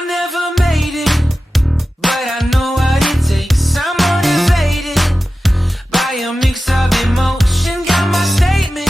I never made it, but I know what it takes. I'm motivated by a mix of emotion. Got my statement,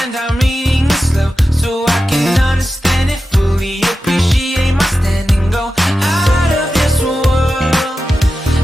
and I'm reading it slow so I can understand it fully. Appreciate my standing, go out of this world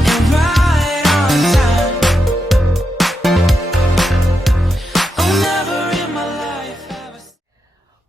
and right on time. Oh, never in my life have I...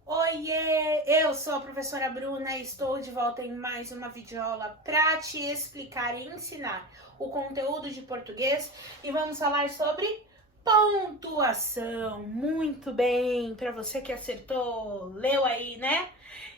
Oiê, eu sou a professora Bruna e estou de volta em mais uma videoaula para te explicar e ensinar o conteúdo de português e vamos falar sobre pontuação. Muito bem, para você que acertou, leu aí, né?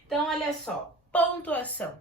Então, olha só, pontuação.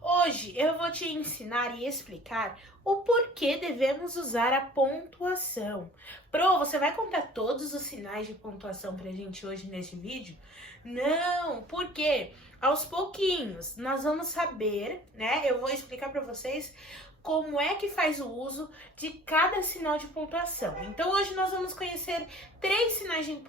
Hoje eu vou te ensinar e explicar o porquê devemos usar a pontuação. Pro, você vai contar todos os sinais de pontuação pra gente hoje neste vídeo? Não, porque aos pouquinhos nós vamos saber, né? Eu vou explicar pra vocês como é que faz o uso de cada sinal de pontuação. Então hoje nós vamos conhecer 3 sinais de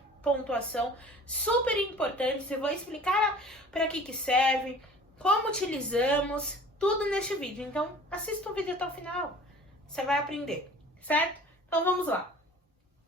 pontuação super importantes. Eu vou explicar para que serve, como utilizamos, tudo neste vídeo. Então assista o vídeo até o final, você vai aprender, certo? Então vamos lá.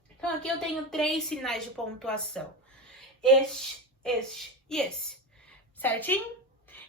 Então aqui eu tenho 3 sinais de pontuação. Este e esse, certinho?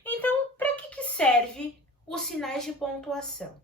Então, para que serve os sinais de pontuação?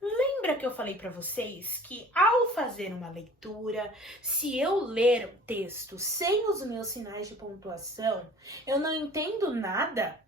Lembra que eu falei para vocês que ao fazer uma leitura, se eu ler o texto sem os meus sinais de pontuação, eu não entendo nada?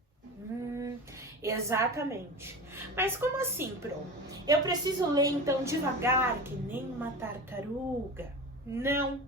Exatamente. Mas como assim, Pro? Eu preciso ler então devagar, que nem uma tartaruga? Não,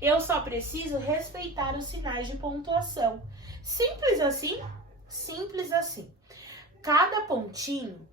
eu só preciso respeitar os sinais de pontuação. Simples assim? Simples assim. Cada pontinho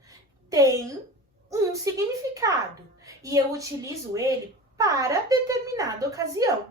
tem um significado e eu utilizo ele para determinada ocasião.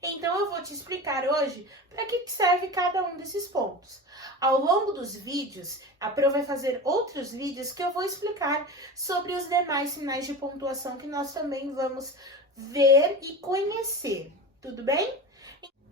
Então eu vou te explicar hoje para que serve cada um desses pontos. Ao longo dos vídeos, a Pro vai fazer outros vídeos que eu vou explicar sobre os demais sinais de pontuação que nós também vamos ver e conhecer, tudo bem?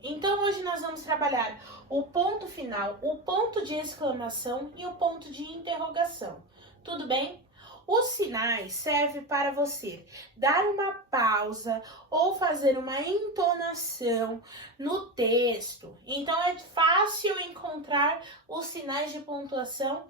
Então hoje nós vamos trabalhar o ponto final, o ponto de exclamação e o ponto de interrogação, tudo bem? Os sinais servem para você dar uma pausa ou fazer uma entonação no texto. Então é fácil encontrar os sinais de pontuação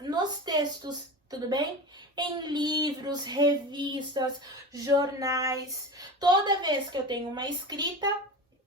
nos textos, tudo bem? Em livros, revistas, jornais. Toda vez que eu tenho uma escrita,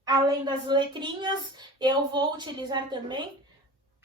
além das letrinhas, eu vou utilizar também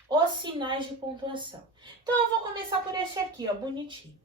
os sinais de pontuação. Então, eu vou começar por este aqui, ó, bonitinho.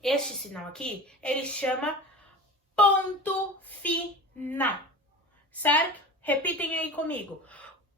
Este sinal aqui, ele chama ponto final, certo? Repitem aí comigo.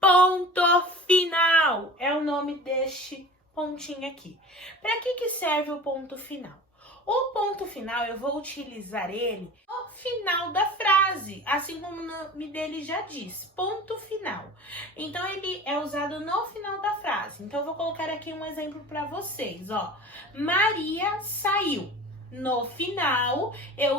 Ponto final é o nome deste pontinho aqui. Para que serve o ponto final? O ponto final, eu vou utilizar ele no final da frase, assim como o nome dele já diz, ponto final. Então, ele é usado no final da frase. Então, eu vou colocar aqui um exemplo para vocês, ó. Maria saiu. No final, eu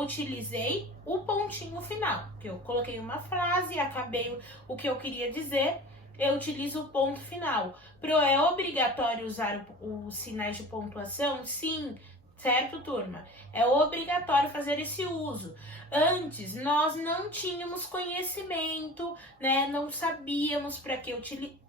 utilizei o pontinho final, que eu coloquei uma frase, acabei o que eu queria dizer, eu utilizo o ponto final. Pro, é obrigatório usar os sinais de pontuação? Sim. Certo, turma? É obrigatório fazer esse uso. Antes, nós não tínhamos conhecimento, né? Não sabíamos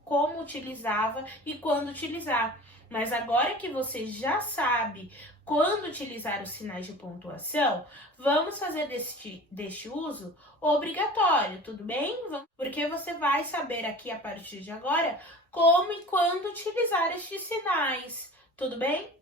como utilizava e quando utilizar. Mas agora que você já sabe quando utilizar os sinais de pontuação, vamos fazer deste uso obrigatório, tudo bem? Porque você vai saber aqui a partir de agora como e quando utilizar estes sinais, tudo bem?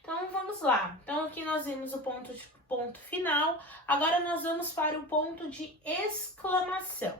Então, vamos lá. Então, aqui nós vimos o ponto final. Agora, nós vamos para o ponto de exclamação.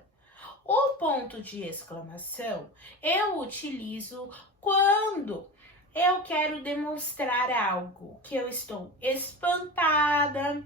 O ponto de exclamação eu utilizo quando eu quero demonstrar algo, que eu estou espantada,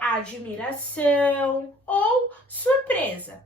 admiração ou surpresa.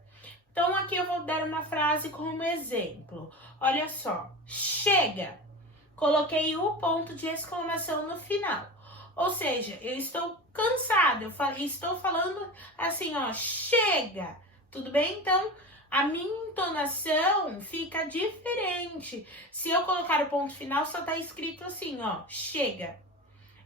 Então, aqui eu vou dar uma frase como exemplo. Olha só, chega! Coloquei o ponto de exclamação no final. Ou seja, eu estou cansada, estou falando assim, ó, chega! Tudo bem? Então, a minha entonação fica diferente. Se eu colocar o ponto final, só tá escrito assim, ó, chega.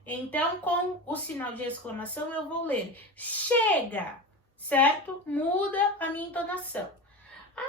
Então, com o sinal de exclamação, eu vou ler chega, certo? Muda a minha entonação.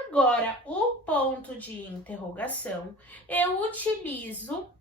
Agora, o ponto de interrogação eu utilizo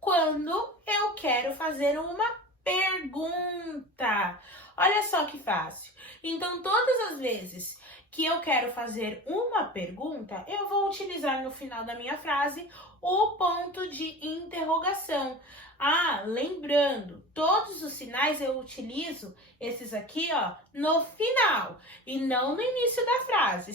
quando eu quero fazer uma pergunta. Olha só que fácil. Então, todas as vezes que eu quero fazer uma pergunta, eu vou utilizar no final da minha frase o ponto de interrogação. Ah, lembrando, todos os sinais eu utilizo esses aqui, ó, no final e não no início da frase,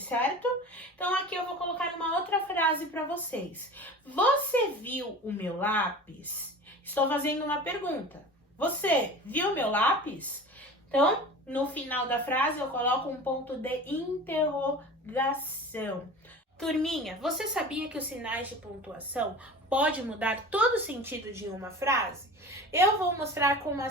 certo? Então, aqui eu vou colocar uma outra frase para vocês. Você viu o meu lápis? Estou fazendo uma pergunta. Você viu meu lápis? Então, no final da frase, eu coloco um ponto de interrogação. Turminha, você sabia que os sinais de pontuação podem mudar todo o sentido de uma frase? Eu vou mostrar com uma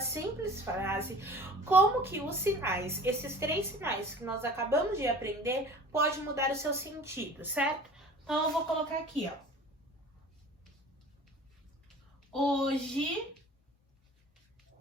simples frase como que os sinais, esses 3 sinais que nós acabamos de aprender, podem mudar o seu sentido, certo? Então, eu vou colocar aqui, ó. Hoje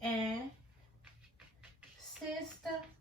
é sexta-feira.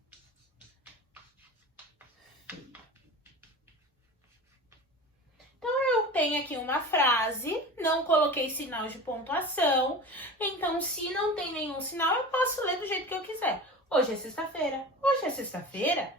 Então, eu tenho aqui uma frase, não coloquei sinal de pontuação, então, se não tem nenhum sinal, eu posso ler do jeito que eu quiser. Hoje é sexta-feira. Hoje é sexta-feira?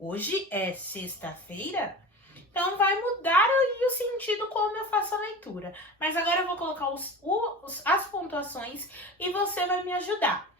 Hoje é sexta-feira? Então, vai mudar aí o sentido como eu faço a leitura. Mas agora eu vou colocar as pontuações e você vai me ajudar.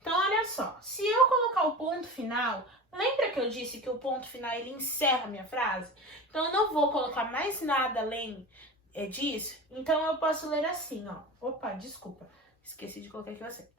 Então, olha só. Se eu colocar o ponto final, lembra que eu disse que o ponto final ele encerra a minha frase? Então, eu não vou colocar mais nada além disso. Então, eu posso ler assim, ó. Opa, desculpa. Esqueci de colocar aqui o acento.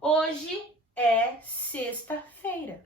Hoje é sexta-feira.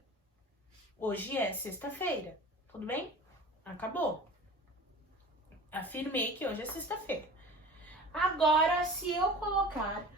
Hoje é sexta-feira. Tudo bem? Acabou. Afirmei que hoje é sexta-feira. Agora, se eu colocar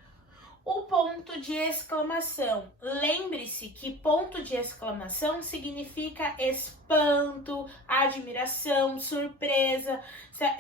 o ponto de exclamação, lembre-se que ponto de exclamação significa espanto, admiração, surpresa,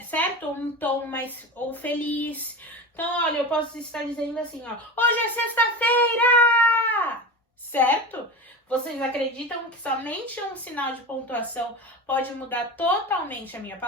certo? Um tom mais ou feliz. Então, olha, eu posso estar dizendo assim, ó, hoje é sexta-feira! Certo? Vocês acreditam que somente um sinal de pontuação pode mudar totalmente a minha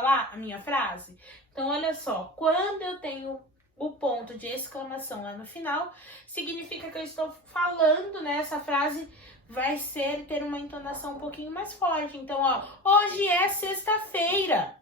frase? Então, olha só, quando eu tenho o ponto de exclamação lá no final, significa que eu estou falando, né? Essa frase vai ter uma entonação um pouquinho mais forte. Então, ó, hoje é sexta-feira.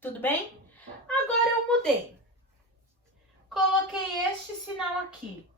Tudo bem? Agora eu mudei. Coloquei este sinal aqui.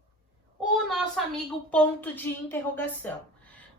O nosso amigo ponto de interrogação.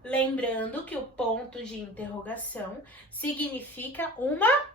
Lembrando que o ponto de interrogação significa uma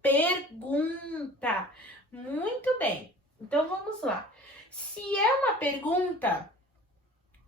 pergunta. Muito bem. Então, vamos lá. Se é uma pergunta,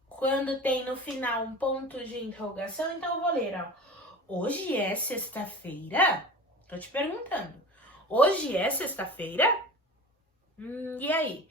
quando tem no final um ponto de interrogação, então eu vou ler, ó. Hoje é sexta-feira? Tô te perguntando. Hoje é sexta-feira? E aí?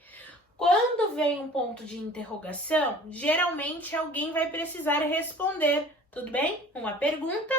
Quando vem um ponto de interrogação, geralmente alguém vai precisar responder, tudo bem? Uma pergunta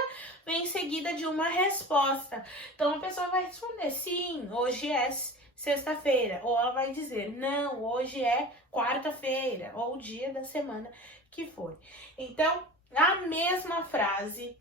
vem seguida de uma resposta. Então, a pessoa vai responder, sim, hoje é sexta-feira. Ou ela vai dizer, não, hoje é quarta-feira, ou o dia da semana que for. Então, na mesma frase,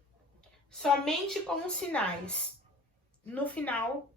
somente com os sinais, no final,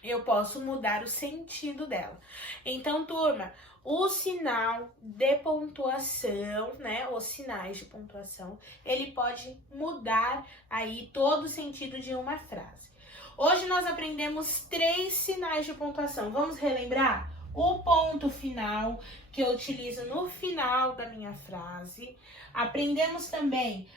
eu posso mudar o sentido dela. Então, turma, o sinal de pontuação, né, os sinais de pontuação, ele pode mudar aí todo o sentido de uma frase. Hoje nós aprendemos 3 sinais de pontuação. Vamos relembrar? O ponto final, que eu utilizo no final da minha frase. Aprendemos também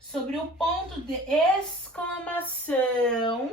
sobre o ponto de exclamação,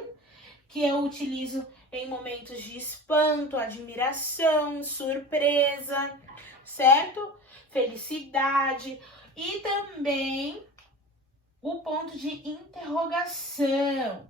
que eu utilizo em momentos de espanto, admiração, surpresa, certo? Felicidade. E também o ponto de interrogação,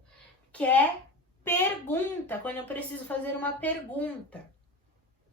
que é pergunta, quando eu preciso fazer uma pergunta.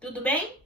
Tudo bem?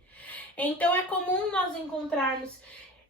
Então, é comum nós encontrarmos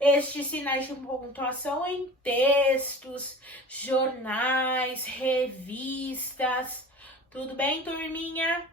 estes sinais de pontuação em textos, jornais, revistas. Tudo bem, turminha?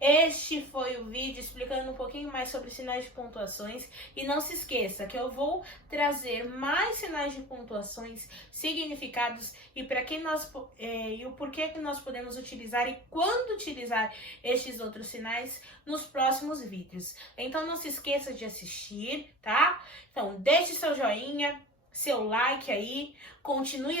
Este foi o vídeo explicando um pouquinho mais sobre sinais de pontuações. E não se esqueça que eu vou trazer mais sinais de pontuações, significados e para que nós e o porquê que nós podemos utilizar e quando utilizar estes outros sinais nos próximos vídeos. Então não se esqueça de assistir, tá? Então deixe seu joinha, seu like aí, continue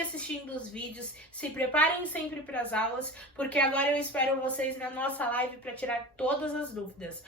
assistindo os vídeos, se preparem sempre para as aulas, porque agora eu espero vocês na nossa live para tirar todas as dúvidas.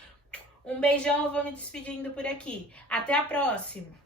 Um beijão, eu vou me despedindo por aqui. Até a próxima!